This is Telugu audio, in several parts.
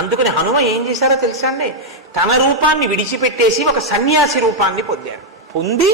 అందుకని హనుమ ఏం చేశారో తెలుసా అండి, తన రూపాన్ని విడిచిపెట్టేసి ఒక సన్యాసి రూపాన్ని పొందారు. పొంది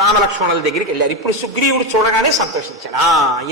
రామలక్ష్మణుల దగ్గరికి వెళ్ళారు. ఇప్పుడు సుగ్రీవుడు చూడగానే సంతోషించాడు.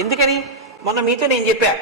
ఎందుకని మొన్న మీతో నేను చెప్పా,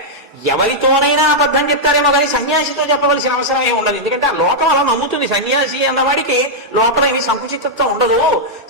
ఎవరితోనైనా అబద్ధం చెప్తారేమో కానీ సన్యాసితో చెప్పవలసిన అవసరం ఏమి ఉండదు. ఎందుకంటే ఆ లోకం అలా నమ్ముతుంది. సన్యాసి అన్నవాడికి లోపల ఏమి సంకుచితత్వం ఉండదు.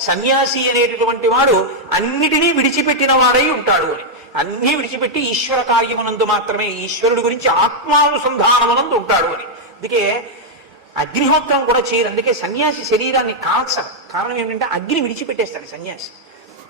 సన్యాసి అనేటటువంటి వాడు అన్నిటినీ విడిచిపెట్టిన వాడై ఉంటాడు అని. అన్నీ విడిచిపెట్టి ఈశ్వర కార్యమునందు మాత్రమే, ఈశ్వరుడు గురించి ఆత్మానుసంధానమునందు ఉంటాడు అని. అందుకే అగ్నిహోత్రం కూడా చేయరు. అందుకే సన్యాసి శరీరాన్ని కాల్చరు. కారణం ఏంటంటే అగ్ని విడిచిపెట్టేస్తాడు సన్యాసి.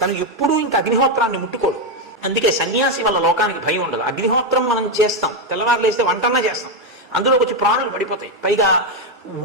తను ఎప్పుడూ ఇంకా అగ్నిహోత్రాన్ని ముట్టుకోడు. అందుకే సన్యాసి వల్ల లోకానికి భయం ఉండదు. అగ్నిహోత్రం మనం చేస్తాం, తెల్లవారులు వేస్తే వంటన్నా చేస్తాం, అందులో వచ్చి ప్రాణులు పడిపోతాయి. పైగా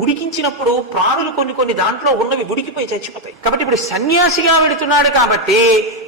ఉడికించినప్పుడు ప్రాణులు కొన్ని దాంట్లో ఉన్నవి ఉడికిపోయి చచ్చిపోతాయి. కాబట్టి ఇప్పుడు సన్యాసిగా వెడుతున్నాడు కాబట్టి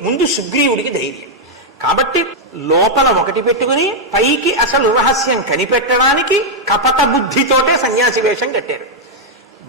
ముందు సుగ్రీవుడికి ధైర్యం. కాబట్టి లోపల ఒకటి పెట్టుకుని పైకి అసలు రహస్యం కనిపెట్టడానికి కపట బుద్ధితోటే సన్యాసి వేషం కట్టారు.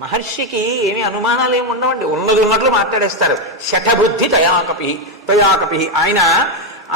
మహర్షికి ఏమి అనుమానాలు ఏమి ఉండవండి, ఉన్నది ఉన్నట్లు మాట్లాడేస్తారు. శఠబుద్ధి తయాకపి ఆయన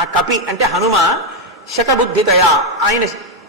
ఆ కపి అంటే హనుమ శఠబుద్ధి ఆయన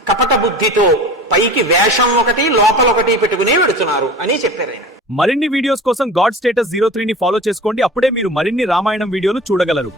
కపట బుద్ధితో పైకి వేషం ఒకటి లోపల ఒకటి పెట్టుకునే వెడుతున్నారు అని చెప్పారు ఆయన. మరిన్ని వీడియోస్ కోసం గాడ్ స్టేటస్ 03ని ఫాలో చేసుకోండి. అప్పుడే మీరు మరిన్ని రామాయణం వీడియోలు చూడగలరు.